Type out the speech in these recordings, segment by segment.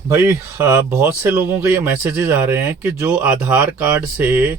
भाई, बहुत से लोगों के ये मैसेजेस आ रहे हैं कि जो आधार कार्ड से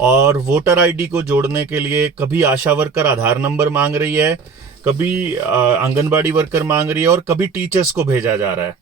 और वोटर आईडी को जोड़ने के लिए कभी आशा वर्कर आधार नंबर मांग रही है, कभी आंगनबाड़ी वर्कर मांग रही है और कभी टीचर्स को भेजा जा रहा है।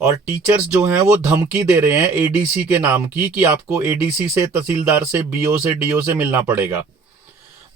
और टीचर्स जो हैं वो धमकी दे रहे हैं एडीसी के नाम की कि आपको एडीसी से, तहसीलदार से, बीओ से, डीओ से मिलना पड़ेगा।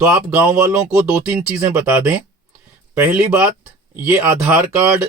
तो आप गांव वालों को दो तीन चीजें बता दें। पहली बात, ये आधार कार्ड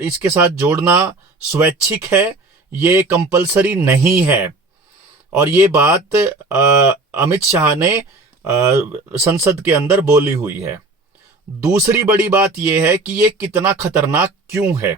इसके साथ जोड़ना स्वैच्छिक है, ये कंपलसरी नहीं है। और ये बात अमित शाह ने संसद के अंदर बोली हुई है। दूसरी बड़ी बात यह है कि ये कितना खतरनाक क्यों है।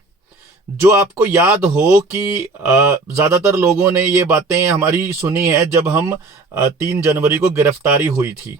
जो आपको याद हो कि ज्यादातर लोगों ने ये बातें हमारी सुनी है जब हम 3 जनवरी को गिरफ्तारी हुई थी,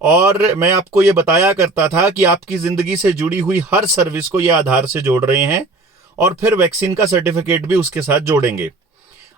और मैं आपको ये बताया करता था कि आपकी जिंदगी से जुड़ी हुई हर सर्विस को ये आधार से जोड़ रहे हैं और फिर वैक्सीन का सर्टिफिकेट भी उसके साथ जोड़ेंगे।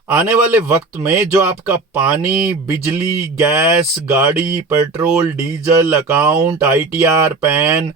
आने वाले वक्त में जो आपका पानी, बिजली, गैस, गाड़ी, petrol, diesel, account, ITR, pan,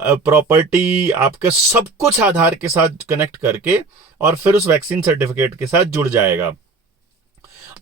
property, आपका सब कुछ आधार के साथ कनेक्ट करके और फिर उस वैक्सीन सर्टिफिकेट के साथ जुड़ जाएगा।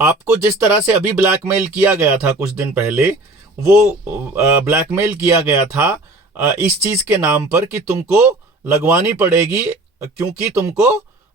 आपको जिस तरह से अभी ब्लैकमेल किया गया था कुछ दिन पहले, वो ब्लैकमेल किया गया था इस चीज के नाम पर कि तुमको लगवानी पड़ेगी क्योंकि तुमको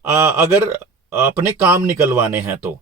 अगर अपने काम निकलवाने हैं। तो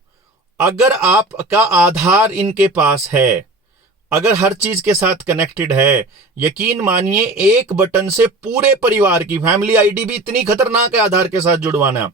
अगर आपका आधार इनके पास है, अगर हर चीज के साथ कनेक्टेड है, यकीन मानिए एक बटन से पूरे परिवार की फैमिली आईडी भी इतनी खतरनाक है आधार के साथ जुड़वाना,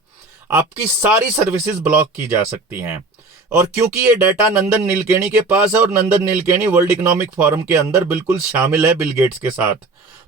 आपकी सारी सर्विसेज ब्लॉक की जा सकती हैं। और क्योंकि ये डाटा नंदन नीलकेणी के पास है और Nandan Nilekani world economic forum के अंदर बिल्कुल शामिल है बिल गेट्स के साथ,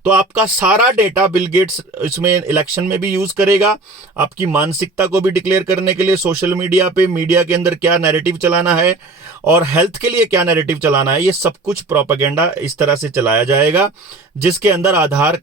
तो आपका सारा डेटा बिल गेट्स इसमें इलेक्शन में भी यूज करेगा। आपकी मानसिकता को भी डिक्लेयर करने के लिए सोशल मीडिया पे, मीडिया के अंदर क्या नैरेटिव चलाना है और हेल्थ के लिए क्या नैरेटिव चलाना है, ये सब कुछ प्रोपेगेंडा इस तरह से चलाया जाएगा जिसके अंदर आधार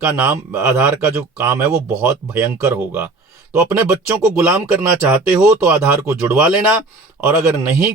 का जो काम है वो बहुत भयंकर होगा। तो अपने बच्चों को गुलाम करना चाहते हो तो आधार को जुड़वा लेना, और अगर नहीं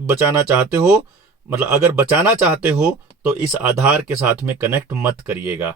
बचाना चाहते हो, मतलब अगर बचाना चाहते हो तो इस आधार के साथ में कनेक्ट मत करिएगा।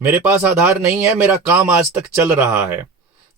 मेरे पास आधार नहीं है, मेरा काम आज तक चल रहा है।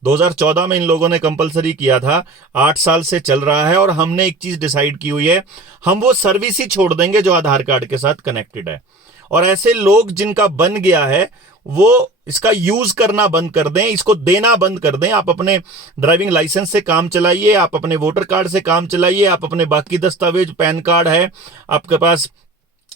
2014 में इन लोगों ने कंपलसरी किया था, 8 साल से चल रहा है और हमने एक चीज डिसाइड की हुई है, हम वो सर्विस ही छोड़ देंगे जो आधार कार्ड के साथ कनेक्टेड है। और ऐसे लोग जिनका बन गया है वो इसका यूज करना बंद कर दें, इसको देना बंद कर दें। आप अपने ड्राइविंग लाइसेंस से काम चलाइए, आप अपने वोटर कार्ड से काम चलाइए, आप अपने बाकी दस्तावेज, पैन कार्ड है आपके पास,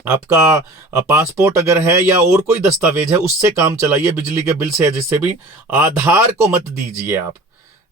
आपका पासपोर्ट अगर है या और कोई दस्तावेज है उससे काम चलाइए, बिजली के बिल से है जिससे भी। आधार को मत दीजिए। आप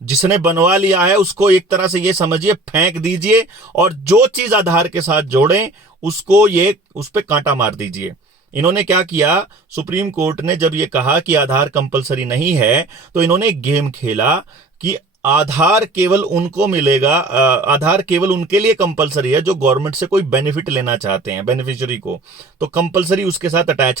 जिसने बनवा लिया है उसको एक तरह से ये समझिए फेंक दीजिए, और जो चीज आधार के साथ जोड़ें उसको उस पर कांटा मार दीजिए। इन्होंने क्या किया, सुप्रीम कोर्ट ने जब ये कहा कि आधार कंपलसरी नहीं है तो इन्होंने एक गेम खेला कि आधार केवल उनको मिलेगा, आधार केवल उनके लिए कंपलसरी है जो गवर्नमेंट से कोई बेनिफिट लेना चाहते हैं, बेनिफिशियरी को, तो कंपलसरी उसके साथ अटैच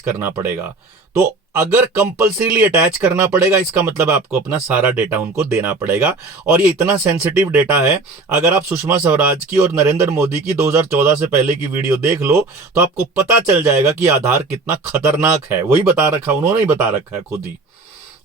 करना पड़ेगा। तो अगर कंपलसरीली अटैच करना पड़ेगा इसका मतलब आपको अपना सारा डेटा उनको देना पड़ेगा। और ये इतना सेंसिटिव डेटा है, अगर आप सुषमा स्वराज की और नरेंद्र मोदी की 2014 से पहले की वीडियो देख लो तो आपको पता चल जाएगा कि आधार कितना खतरनाक है। वही बता रखा, उन्होंने ही बता रखा है खुद ही।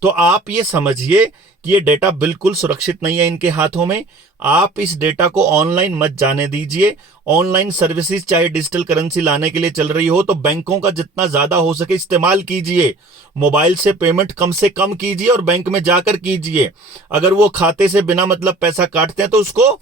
तो आप ये समझिए कि ये डेटा बिल्कुल सुरक्षित नहीं है इनके हाथों में। आप इस डेटा को ऑनलाइन मत जाने दीजिए। ऑनलाइन सर्विसेज चाहे डिजिटल करेंसी लाने के लिए चल रही हो तो बैंकों का जितना ज्यादा हो सके इस्तेमाल कीजिए। मोबाइल से पेमेंट कम से कम कीजिए और बैंक में जाकर कीजिए। अगर वो खाते से बिना मतलब पैसा काटते हैं तो उसको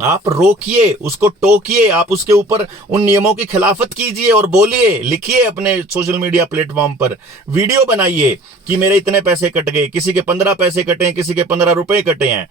आप रोकिए, उसको टोकिए, आप उसके ऊपर उन नियमों की खिलाफत कीजिए और बोलिए, लिखिए अपने सोशल मीडिया प्लेटफॉर्म पर, वीडियो बनाइए कि मेरे इतने पैसे कट गए, किसी के 15 पैसे कटे हैं, किसी के 15 रुपए कटे हैं।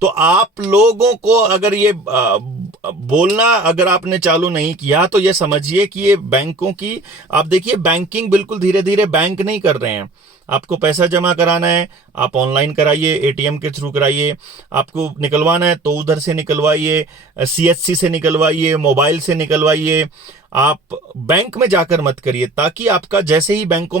तो आप लोगों को अगर ये बोलना अगर आपने चालू नहीं किया तो ये समझिए कि ये बैंकों की, आप देखिए बैंकिंग बिल्कुल धीरे धीरे बैंक नहीं कर रहे हैं। आपको पैसा जमा कराना है आप ऑनलाइन कराइए, एटीएम के थ्रू कराइए, आपको निकलवाना है तो उधर से निकलवाइए, सीएससी से निकलवाइए, मोबाइल से निकलवाइए, आप बैंक में जाकर मत करिए, ताकि आपका जैसे ही बैंकों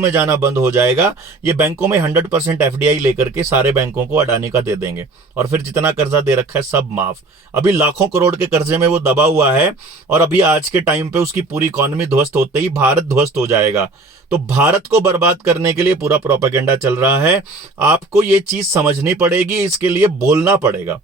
में जाना बंद हो जाएगा, ये बैंकों में 100% एफडीआई लेकर के सारे बैंकों को अडानी का दे देंगे, और फिर जितना कर्जा दे रखा है सब माफ। अभी लाखों करोड़ के कर्जे में वो दबा हुआ है, और अभी आज के टाइम पे उसकी पूरी इकोनॉमी ध्वस्त होते ही भारत ध्वस्त हो जाएगा। तो भारत को बर्बाद करने के लिए पूरा प्रोपेगेंडा चल रहा है। आपको ये चीज समझनी पड़ेगी, इसके लिए बोलना पड़ेगा।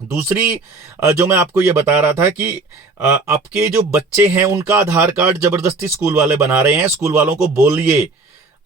दूसरी जो मैं आपको ये बता रहा था कि आपके जो बच्चे हैं उनका आधार कार्ड जबरदस्ती स्कूल वाले बना रहे हैं। स्कूल वालों को बोलिए,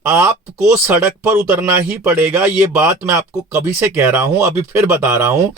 आपको सड़क पर उतरना ही पड़ेगा। ये बात मैं आपको कभी से कह रहा हूं, अभी फिर बता रहा हूं।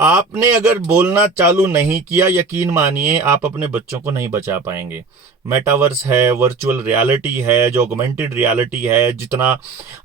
आपने अगर बोलना चालू नहीं किया, यकीन मानिए आप अपने बच्चों को नहीं बचा पाएंगे। मेटावर्स है, वर्चुअल रियलिटी है, जो ऑगमेंटेड रियलिटी है, जितना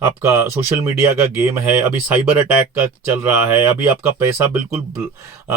आपका सोशल मीडिया का गेम है, अभी साइबर अटैक का चल रहा है, अभी आपका पैसा बिल्कुल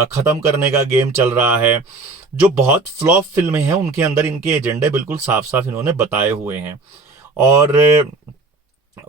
खत्म करने का गेम चल रहा है। जो बहुत फ्लॉप फिल्में हैं उनके अंदर इनके एजेंडे बिल्कुल साफ साफ इन्होंने बताए हुए हैं। और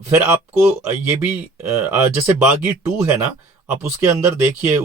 फिर आपको ये भी जैसे बागी 2 है ना, आप उसके अंदर देखिए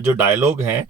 जो डायलॉग हैं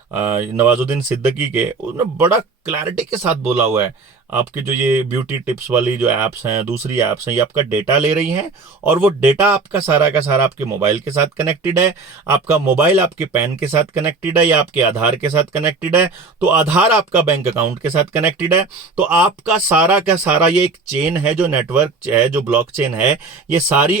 नवाजुद्दीन सिद्दीकी के, उन्होंने बड़ा क्लैरिटी के साथ बोला हुआ है। आपके जो ये ब्यूटी टिप्स वाली जो एप्स हैं, दूसरी एप्स हैं, ये आपका डेटा ले रही हैं, और वो डेटा आपका सारा का सारा आपके मोबाइल के साथ कनेक्टेड है। आपका मोबाइल आपके पैन के साथ कनेक्टेड है, या आपके आधार के साथ कनेक्टेड है, तो आधार आपका बैंक अकाउंट के साथ कनेक्टेड है। तो आपका सारा का सारा ये एक चेन है, जो नेटवर्क है, जो ब्लॉकचेन है, ये सारी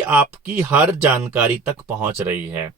आपकी हर जानकारी तक पहुंच रही है।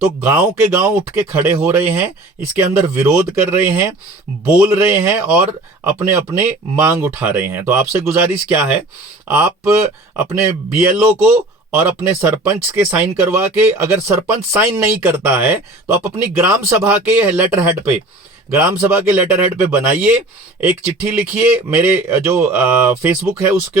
तो गांव के गांव उठ के खड़े हो रहे हैं, इसके अंदर विरोध कर रहे हैं, बोल रहे हैं, और अपने अपने मांग उठा रहे हैं। तो आपसे गुजारिश क्या है, आप अपने बीएलओ को और अपने सरपंच के साइन करवा के, अगर सरपंच साइन नहीं करता है तो आप अपनी ग्राम सभा के लेटर हेड पे, ग्राम सभा के लेटर हेड पे बनाइए, एक चिट्ठी लिखिए। मेरे जो फेसबुक है उसके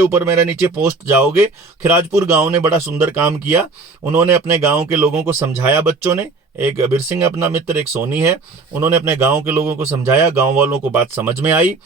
ऊपर मेरे नीचे पोस्ट जाओगे। खिराजपुर गांव ने बड़ा सुंदर काम किया, उन्होंने अपने गांव के लोगों को समझाया। बच्चों ने, एक बीर सिंह अपना मित्र, एक सोनी है, उन्होंने अपने गांव के लोगों को समझाया, गांव वालों को बात समझ में आई।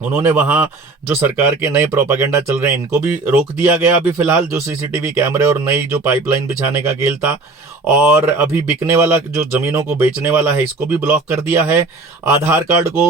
उन्होंने वहां जो सरकार के नए प्रोपेगेंडा चल रहे हैं इनको भी रोक दिया गया अभी फिलहाल, जो सीसीटीवी कैमरे और नई जो पाइपलाइन बिछाने का खेल था। और अभी बिकने वाला, जो जमीनों को बेचने वाला है, इसको भी ब्लॉक कर दिया है। आधार कार्ड को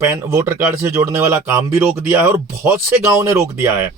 पैन वोटर कार्ड से जोड़ने वाला काम भी रोक दिया है, और बहुत से गांव ने रोक दिया है।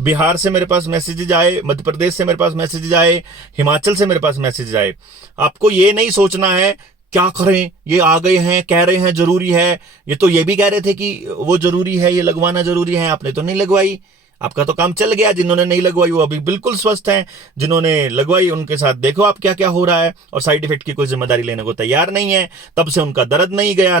बिहार से मेरे पास मैसेजेज आए, मध्य प्रदेश से मेरे पास मैसेजेज आए, हिमाचल से मेरे पास मैसेजेज आए। आपको ये नहीं सोचना है क्या करें, ये आ गए हैं, कह रहे हैं जरूरी है, ये तो ये भी कह रहे थे कि वो जरूरी है, ये लगवाना जरूरी है, आपने तो नहीं लगवाई, आपका तो काम चल गया। जिन्होंने नहीं लगवाई वो अभी बिल्कुल स्वस्थ हैं, जिन्होंने लगवाई उनके साथ देखो आप क्या क्या हो रहा है, और साइड इफेक्ट की कोई जिम्मेदारी लेने को तैयार नहीं है। तब से उनका दर्द नहीं गया,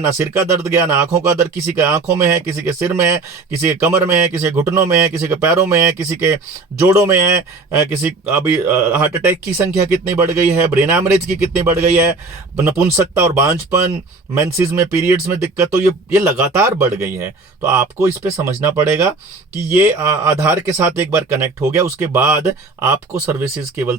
ना सिर का दर्द गया, ना आंखों का दर्द। किसी के आंखों में है, किसी के सिर में है, किसी के कमर में है, किसी के घुटनों में है, किसी के पैरों में है, किसी के जोड़ों में है, किसी अभी हार्ट अटैक की संख्या कितनी बढ़ गई है, ब्रेन हैमरेज की कितनी बढ़ गई है, नपुंसकता और बांझपन, मेंसेस में, पीरियड्स में दिक्कत, तो ये लगातार बढ़ गई है। तो आपको इस पे समझना पड़ेगा कि ये आधार के साथ एक बार कनेक्ट हो गया, उसके बाद आपको सर्विसेज केवल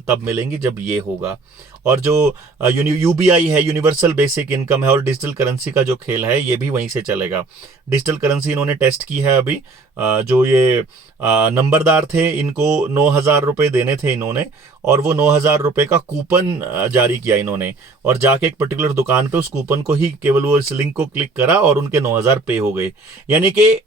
तब मिलेंगी जब ये होगा। और जो यूबीआई है, यूनिवर्सल बेसिक इनकम है, और डिजिटल करेंसी का जो खेल है ये भी वहीं से चलेगा। डिजिटल करेंसी इन्होंने टेस्ट की है अभी। जो ये नंबरदार थे, इनको 9,000 रुपए देने थे इन्होंने, और वो 9,000 रुपए का कूपन जारी किया इन्होंने, और जाके एक पर्टिकुलर दुकान पे उस कूपन को ही केवल वो इस लिंक को क्लिक करा और उनके 9,000 पे हो गए। यानी कि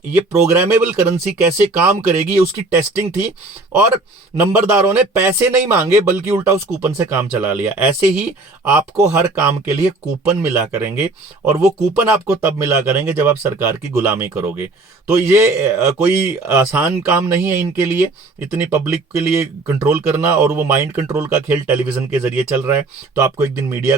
ये प्रोग्रामेबल करेंसी कैसे काम करेगी उसकी टेस्टिंग थी, और नंबरदारों ने पैसे नहीं मांगे बल्कि उल्टा उस कूपन से काम चला लिया। ऐसे ही आपको हर काम के लिए कूपन मिला करेंगे, और वो कूपन आपको तब मिला करेंगे जब आप सरकार की गुलामी करोगे। तो ये कोई आसान काम नहीं है इनके लिए, इतनी पब्लिक के लिए कंट्रोल करना, और वो माइंड कंट्रोल का खेल टेलीविजन के जरिए चल रहा है। तो आपको एक दिन मीडिया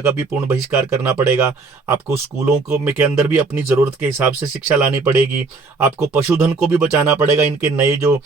का भी पूर्ण बहिष्कार करना पड़ेगा, आपको स्कूलों को के अंदर भी अपनी जरूरत के हिसाब से शिक्षा लानी पड़ेगी, आपको पशुधन को भी बचाना पड़ेगा। इनके नए जो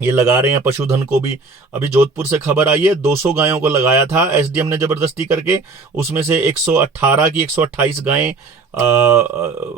ये लगा रहे हैं पशुधन को भी, अभी जोधपुर से खबर आई है 200 गायों को लगाया था एसडीएम ने जबरदस्ती करके, उसमें से 118 की 128 गायें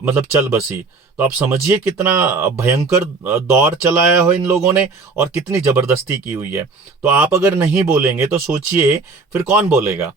मतलब चल बसी। तो आप समझिए कितना भयंकर दौर चलाया हो इन लोगों ने, और कितनी जबरदस्ती की हुई है। तो आप अगर नहीं बोलेंगे तो सोचिए फिर कौन बोलेगा।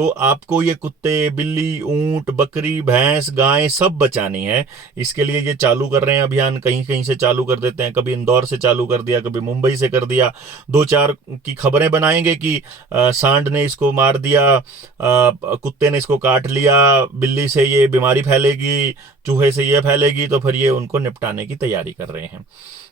तो आपको ये कुत्ते, बिल्ली, ऊंट, बकरी, भैंस, गाय सब बचानी है। इसके लिए ये चालू कर रहे हैं अभियान, कहीं कहीं से चालू कर देते हैं, कभी इंदौर से चालू कर दिया, कभी मुंबई से कर दिया। 2-4 की खबरें बनाएंगे कि सांड ने इसको मार दिया, कुत्ते ने इसको काट लिया, बिल्ली से ये बीमारी फैलेगी, चूहे से ये फैलेगी, तो फिर ये उनको निपटाने की तैयारी कर रहे हैं।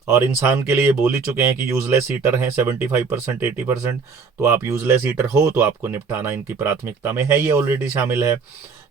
और इंसान के लिए बोल ही चुके हैं कि यूजलेस ईटर हैं 75% 80%। तो आप यूजलेस ईटर हो तो आपको निपटाना इनकी प्राथमिकता में है, ये ऑलरेडी शामिल है।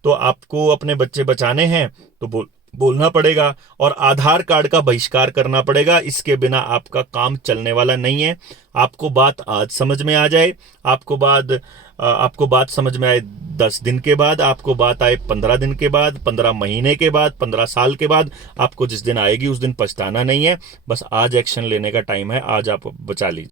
तो आपको अपने बच्चे बचाने हैं तो बोलना पड़ेगा और आधार कार्ड का बहिष्कार करना पड़ेगा। इसके बिना आपका काम चलने वाला नहीं है। आपको बात आज समझ में आ जाए, आपको बात समझ में आए 10 दिन के बाद, आपको बात आए 15 दिन के बाद, 15 महीने के बाद, 15 साल के बाद, आपको जिस दिन आएगी उस दिन पछताना नहीं है। बस आज एक्शन लेने का टाइम है, आज आप बचा लीजिए।